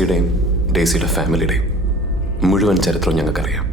ഡെയ്സിയുടെയും ഡെയ്സിയുടെ ഫാമിലിയുടെയും മുഴുവൻ ചരിത്രവും ഞങ്ങൾക്കറിയാം.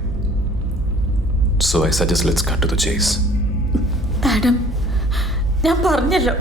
So I suggest let's cut to the chase. Madam, ഞാൻ പറഞ്ഞല്ലോ,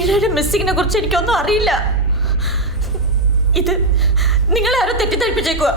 ഇഴയുടെ മിസ്സിങ്ങിനെ കുറിച്ച് എനിക്കൊന്നും അറിയില്ല. ഇത് നിങ്ങളാരോ തെറ്റിദ്ധരിപ്പിച്ചേക്കുക.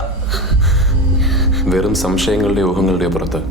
വെറും സംശയങ്ങളുടെയോ ഊഹങ്ങളുടെയോ പുറത്ത്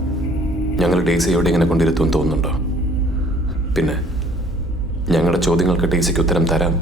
ഞങ്ങൾ ഡെയ്സി എവിടെ ഇങ്ങനെ കൊണ്ടിരുത്തുമെന്ന് തോന്നുന്നുണ്ടോ? പിന്നെ ഞങ്ങളുടെ ചോദ്യങ്ങൾക്ക് ഡെയ്സിക്ക് ഉത്തരം തരാം,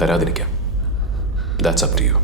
തരാതിരിക്കാം. That's up to you.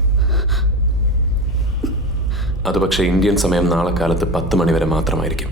അത് പക്ഷേ ഇന്ത്യൻ സമയം നാളെ കാലത്ത് 10 മണി വരെ മാത്രമായിരിക്കും.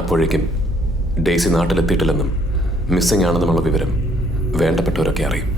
അപ്പോഴേക്കും ഡെയ്സി നാട്ടിലെത്തിയിട്ടില്ലെന്നും മിസ്സിംഗ് ആണെന്നുമുള്ള വിവരം വേണ്ടപ്പെട്ടവരൊക്കെ അറിയും.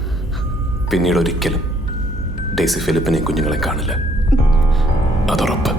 പിന്നീട് ഒരിക്കലും ഡെയ്സി ഫിലിപ്പിനെയും കുഞ്ഞുങ്ങളെയും കാണില്ല, അതുറപ്പ്.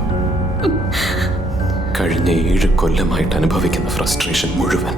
കഴിഞ്ഞ 7 കൊല്ലമായിട്ട് അനുഭവിക്കുന്ന ഫ്രസ്ട്രേഷൻ മുഴുവൻ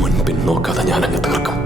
മുൻപിൻ നോക്കാതെ ഞാനങ്ങ് തീർക്കും.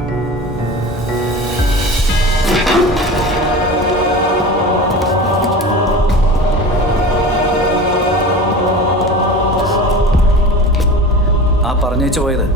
ആ പറഞ്ഞേച്ചു പോയത്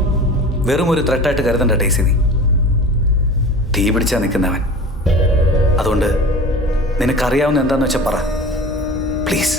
വെറും ഒരു ത്രെട്ടായിട്ട് കരുതണ്ട ഡെയ്സി. നീ തീ പിടിച്ചാ നിൽക്കുന്നവൻ. അതുകൊണ്ട് നിനക്കറിയാവുന്ന എന്താന്ന് വെച്ചാൽ പറ പ്ലീസ്.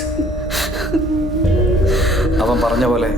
അവൻ പറഞ്ഞ പോലെ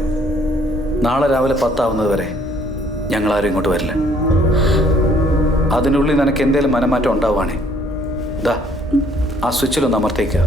നാളെ രാവിലെ 10 ആവുന്നത് വരെ ഞങ്ങളാരും ഇങ്ങോട്ട് വരില്ല. അതിനുള്ളിൽ നിനക്ക് എന്തേലും മനമാറ്റം ഉണ്ടാവുകയാണേ ദാ ആ സ്വിച്ചിലൊന്ന് അമർത്തേക്കുക.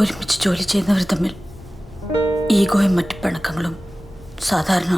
ഒരുമിച്ച് ജോലി ചെയ്യുന്നവർ തമ്മിൽ ഈഗോയും മറ്റു പിണക്കങ്ങളും സാധാരണ.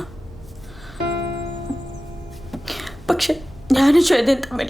പക്ഷെ ഞാനും ശ്വേതയും തമ്മിൽ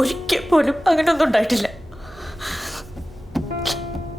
ഒരിക്കൽ പോലും അങ്ങനെയൊന്നും ഉണ്ടായിട്ടില്ല.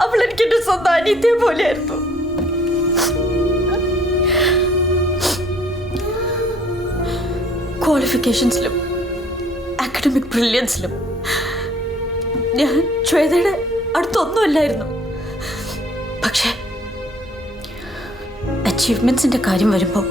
അവൾ എനിക്കെന്റെ സ്വന്തം അനിയത്തെ പോലെയായിരുന്നു. ക്വാളിഫിക്കേഷൻസിലും അക്കാഡമിക് ബ്രില്യൻസിലും ഞാൻ ശ്വേതയുടെ അടുത്തൊന്നുമല്ലായിരുന്നു. പക്ഷേ അച്ചീവ്മെന്റ്സിന്റെ കാര്യം വരുമ്പോൾ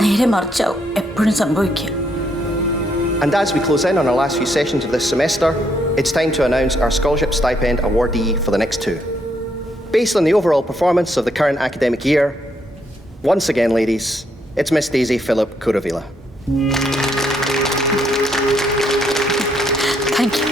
നേരെ മറിച്ചാവും എപ്പോഴും സംഭവിക്കുക. And as we close in on our last few sessions of this semester, it's time to announce our scholarship stipend awardee for the next 2. Based on the overall performance of the current academic year, once again, ladies, it's Miss Daisy Philip Kuravila. Thank you.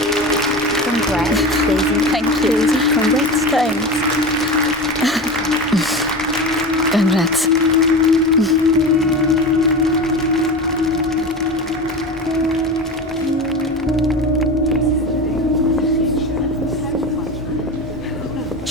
Congrats, Daisy. Thank you. Daisy, congrats. Thanks. Congrats.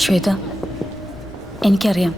Shweta, എനിക്കറിയാം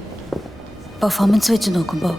performance വെച്ച് നോക്കുമ്പോൾ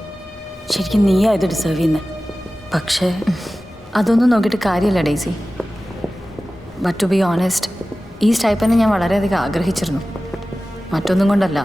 ശരിക്കും നീയാ ഇത് deserve ചെയ്യുന്നത്. പക്ഷേ അതൊന്നും നോക്കിയിട്ട് കാര്യമില്ല Daisy. But to be honest, ഈ സ്റ്റൈപ്പനെ ഞാൻ വളരെയധികം ആഗ്രഹിച്ചിരുന്നു. മറ്റൊന്നും കൊണ്ടല്ല,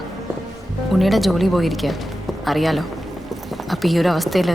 ഉണ്ണിയുടെ ജോലി പോയിരിക്കുക അറിയാലോ. അപ്പോൾ ഈ ഒരു അവസ്ഥയിൽ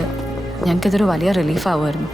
ഞങ്ങൾക്കിതൊരു വലിയ റിലീഫ് ആവുമായിരുന്നു.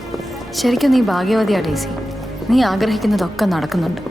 ശരിക്കും നീ ഭാഗ്യവതിയാ ഡേസി. നീ ആഗ്രഹിക്കുന്നതൊക്കെ നടക്കുന്നുണ്ട്.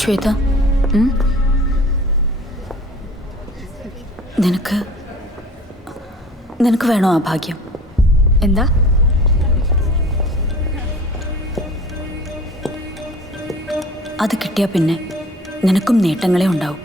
ശ്വേത, നിനക്ക് വേണോ ആ ഭാഗ്യം? എന്താ? അത് കിട്ടിയാൽ പിന്നെ നിനക്കും നേട്ടങ്ങളെ ഉണ്ടാവും.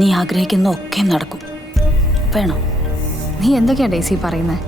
നീ ആഗ്രഹിക്കുന്ന ഒക്കെ നടക്കും. വേണോ? നീ എന്തൊക്കെയാ ഡേസി പറയുന്നത്?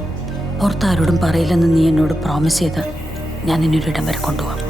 പുറത്താരോടും പറയില്ലെന്ന് നീ എന്നോട് പ്രോമിസ് ചെയ്ത് ഞാൻ നിന്നൊരിടം വരെ കൊണ്ടുപോകാം.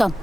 Come.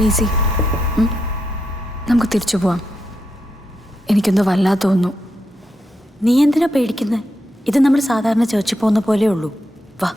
ഡേസി, നമുക്ക് തിരിച്ചു പോവാം. എനിക്കെന്തോ വല്ലാതെ തോന്നുന്നു. നീ എന്തിനാ പേടിക്കുന്നത്? ഇത് നമ്മൾ സാധാരണ ചേർച്ചിൽ പോകുന്ന പോലെ ഉള്ളൂ. വാ.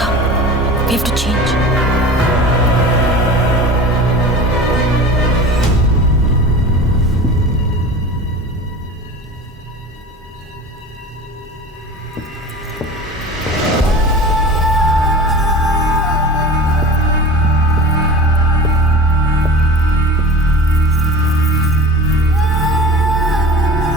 Come. We have to change.